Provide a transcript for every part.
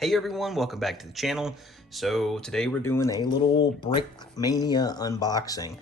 Hey everyone, welcome back to the channel. So today we're doing a little Brickmania unboxing.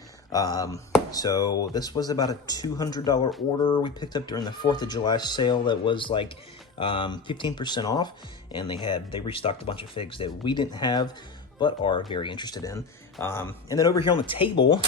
So this was about a $200 order we picked up during the 4th of July sale that was like 15% off, and they restocked a bunch of figs that we didn't have but are very interested in. And then over here on the table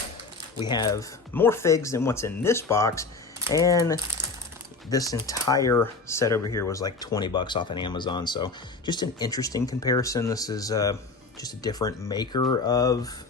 we have more figs than what's in this box, and this entire set over here was like 20 bucks off on Amazon. So just an interesting comparison. This is just a different maker of,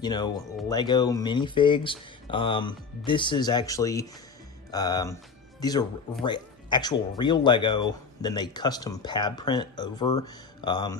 Lego minifigs. This is actually, these are actual real Lego, then they custom pad print over.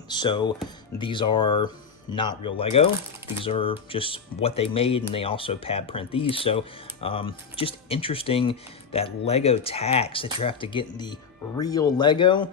So these are not real Lego. These are just what they made, and they also pad print these. So just interesting that Lego tax that you have to get in the real Lego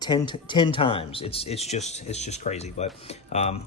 10 times. It's just crazy. But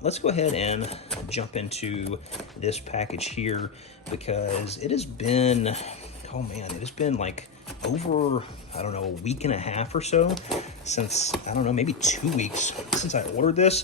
let's go ahead and jump into this package here, because it has been, oh man, it has been like over, I don't know, a week and a half or so since, I don't know, maybe 2 weeks since I ordered this.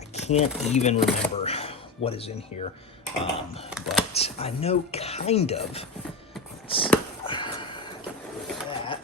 I can't even remember what is in here, but I know kind of. Let's get rid of that.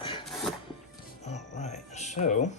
All right, so,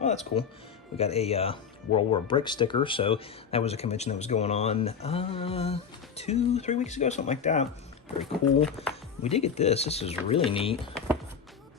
oh, that's cool. We got a World War Brick sticker, so that was a convention that was going on 2-3 weeks ago, something like that. Very cool. We did get this. This is really neat.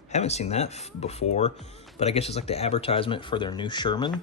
Haven't seen that before, but I guess it's like the advertisement for their new Sherman.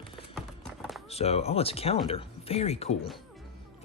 So, oh, it's a calendar. Very cool.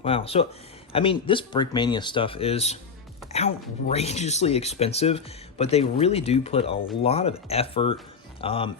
Wow. So, I mean, this Brickmania stuff is outrageously expensive, but they really do put a lot of effort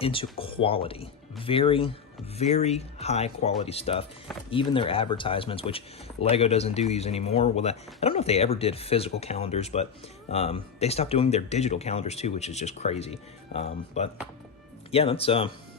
into quality. Very, very high quality stuff. Even their advertisements, which Lego doesn't do these anymore. Well, I don't know if they ever did physical calendars, but they stopped doing their digital calendars too, which is just crazy. But yeah, that's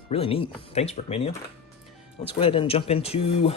really neat. Thanks, Brickmania. Let's go ahead and jump into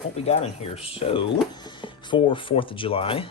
what we got in here. So, for 4th of July,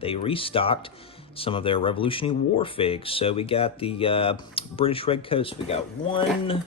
they restocked some of their Revolutionary War figs. So we got the British Redcoats. We got 1,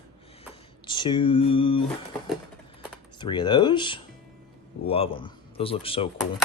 2, 3 of those. Love them. Those look so cool.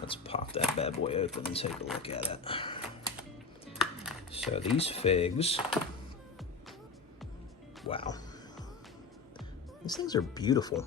Let's pop that bad boy open and take a look at it. So these figs, wow. These things are beautiful.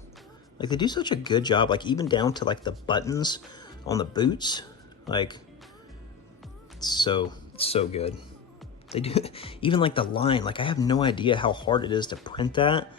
Like, they do such a good job, like even down to like the buttons on the boots. Like, it's so good. They do, even like the line, like I have no idea how hard it is to print that,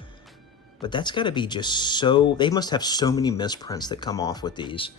but that's gotta be just so, they must have so many misprints that come off with these.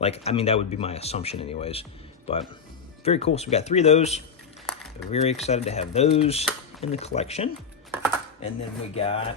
Like, I mean, that would be my assumption anyways, but very cool. So we got 3 of those. We're very excited to have those in the collection. And then we got,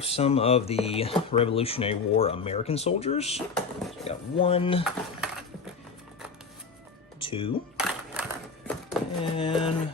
some of the Revolutionary War American soldiers. So we got 1, 2, and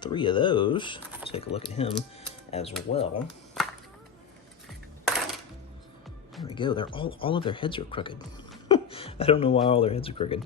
3 of those. Take a look at him as well. There we go. They're all of their heads are crooked. I don't know why all their heads are crooked.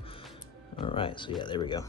All right, so yeah, there we go.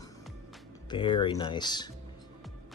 Very nice.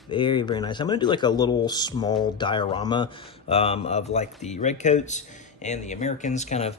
Very, very nice. I'm gonna do like a little small diorama of like the Redcoats and the Americans kind of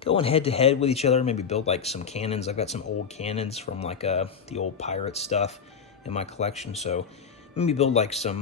going head to head with each other. Maybe build like some cannons. I've got some old cannons from like the old pirate stuff in my collection. So maybe build like some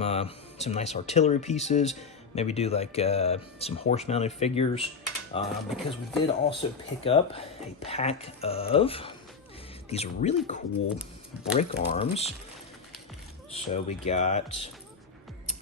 nice artillery pieces. Maybe do like some horse-mounted figures, because we did also pick up a pack of these really cool brick arms. So we got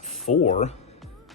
4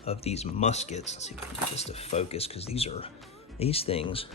of these muskets. Let's see if I can get this to focus, because these things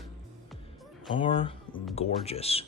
are gorgeous.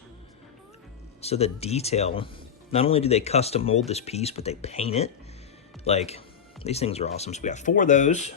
So the detail, not only do they custom mold this piece, but they paint it. Like, these things are awesome. So we got 4 of those.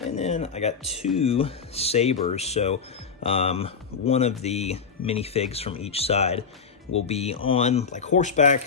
And then I got 2 sabers. So one of the minifigs from each side will be on like horseback,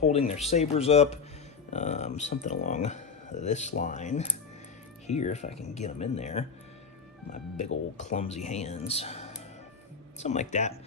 holding their sabers up, something along this line here, if I can get them in there. My big old clumsy hands. Something like that.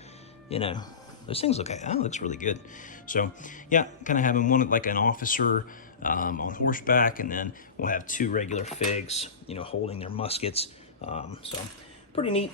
Those things look, that looks really good. So yeah, kind of having one like an officer on horseback, and then we'll have 2 regular figs, you know, holding their muskets. So pretty neat.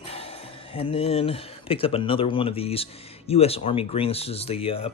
And then picked up another one of these U.S. Army green. This is the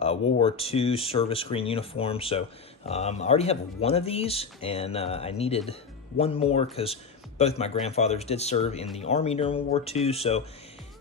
World War II service green uniform. So I already have one of these, and I needed one more because both my grandfathers did serve in the Army during World War II. So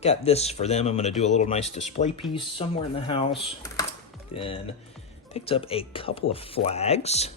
got this for them. I'm going to do a little nice display piece somewhere in the house. Then picked up a couple of flags.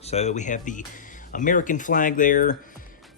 So we have the American flag there,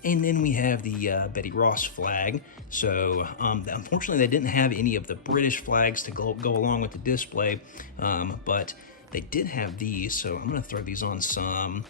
and then we have the Betty Ross flag. So unfortunately, they didn't have any of the British flags to go along with the display, but they did have these. So I'm going to throw these on some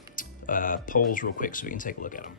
poles real quick so we can take a look at them.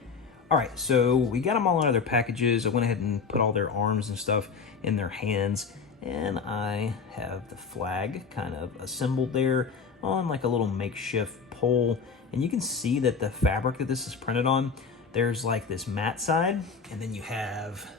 All right, so we got them all out of their packages. I went ahead and put all their arms and stuff in their hands, and I have the flag kind of assembled there on like a little makeshift pole. And you can see that the fabric that this is printed on, there's like this matte side, and then you have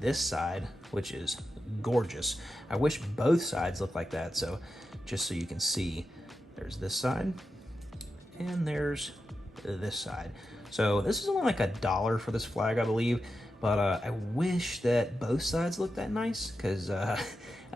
this side, which is gorgeous. I wish both sides looked like that. So just so you can see, there's this side and there's this side. So this is only like $1 for this flag, I believe, but I wish that both sides looked that nice, because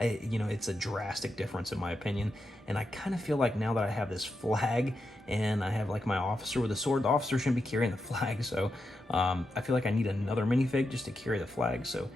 you know, it's a drastic difference in my opinion. And I kind of feel like now that I have this flag and I have like my officer with a sword, the officer shouldn't be carrying the flag. So I feel like I need another minifig just to carry the flag. So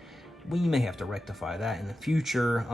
we may have to rectify that in the future.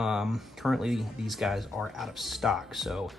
Currently, these guys are out of stock. So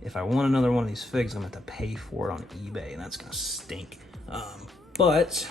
if I want another one of these figs, I'm gonna have to pay for it on eBay, and that's gonna stink. But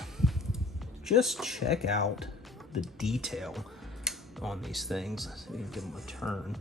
just check out the detail on these things. Let's see if we can give them a turn.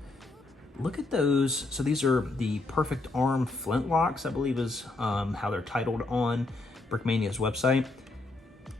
Look at those. So these are the Perfect Arm flintlocks, I believe is how they're titled on Brickmania's website.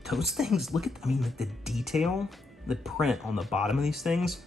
Those things, look at, I mean, like the detail, the print on the bottom of these things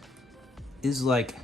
is like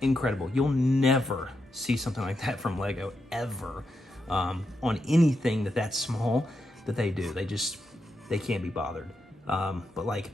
incredible. You'll never see something like that from Lego ever on anything that's small that they do. They can't be bothered. But like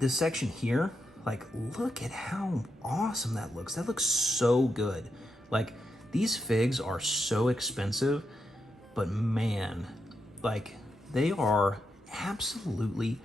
this section here, like, look at how awesome that looks. That looks so good. Like, these figs are so expensive, but man, like, they are absolutely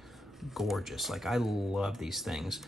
gorgeous. Like, I love these things.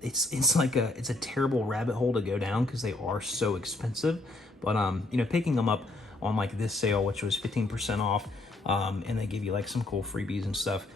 It's like it's a terrible rabbit hole to go down because they are so expensive. But you know, picking them up on like this sale, which was 15% off, and they give you like some cool freebies and stuff,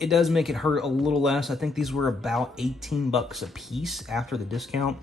it does make it hurt a little less. I think these were about 18 bucks a piece after the discount,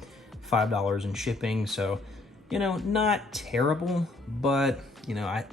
$5 in shipping. So, you know, not terrible, but you know,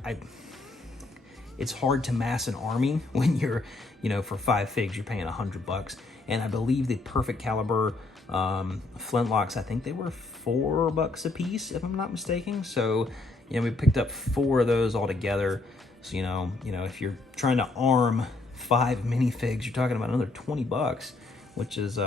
it's hard to mass an army when you're, you know, for 5 figs, you're paying 100 bucks. And I believe the Perfect Caliber flintlocks, I think they were $4 a piece, if I'm not mistaken. So, you know, we picked up 4 of those all together. So, you know, if you're trying to arm 5 minifigs, you're talking about another 20 bucks, which is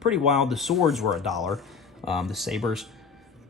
pretty wild. The swords were $1. The sabers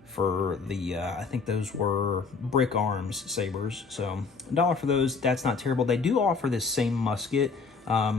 for the, I think those were Brick Arms sabers. So $1 for those, that's not terrible. They do offer this same musket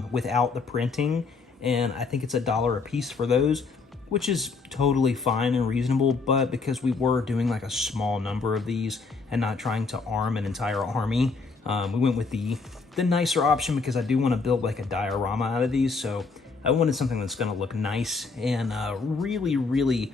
without the printing, and I think it's $1 a piece for those, which is totally fine and reasonable. But because we were doing like a small number of these and not trying to arm an entire army, we went with the nicer option because I do want to build like a diorama out of these. So I wanted something that's going to look nice and really, really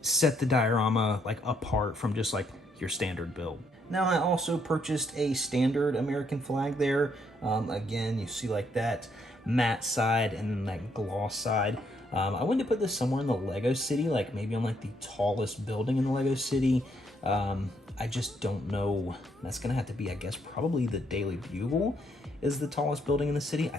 set the diorama like apart from just like your standard build. Now I also purchased a standard American flag there. Again, you see like that matte side and then that gloss side. I wanted to put this somewhere in the Lego City, like maybe on like the tallest building in the Lego City. I just don't know. That's gonna have to be, I guess, probably the Daily Bugle is the tallest building in the city, I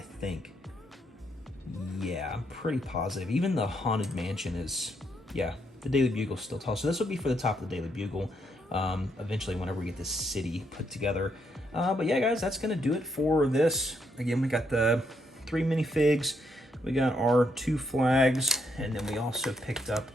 think. Yeah, I'm pretty positive. Even the Haunted Mansion is, yeah, the Daily Bugle's still tall. So this will be for the top of the Daily Bugle eventually whenever we get this city put together. But yeah, guys, that's gonna do it for this. Again, we got the 3 minifigs, we got our 2 flags, and then we also picked up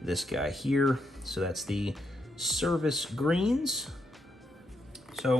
this guy here. So that's the service greens. So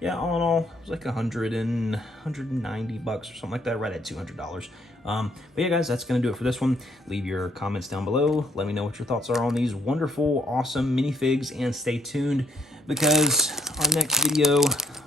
yeah, all in all, it was like 190 bucks or something like that, right at $200. But yeah, guys, that's going to do it for this one. Leave your comments down below. Let me know what your thoughts are on these wonderful, awesome minifigs, and stay tuned because our next video,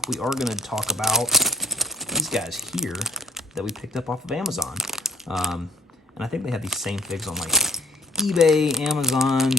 we are going to talk about these guys here that we picked up off of Amazon. And I think they have these same figs on like eBay, Amazon,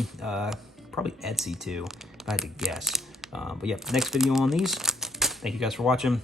probably Etsy too, if I had to guess. But yeah, next video on these. Thank you guys for watching.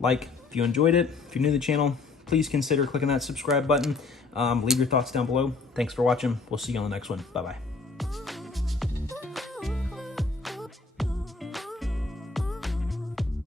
Like if you enjoyed it. If you're new to the channel, please consider clicking that subscribe button. Leave your thoughts down below. Thanks for watching. We'll see you on the next one. Bye-bye.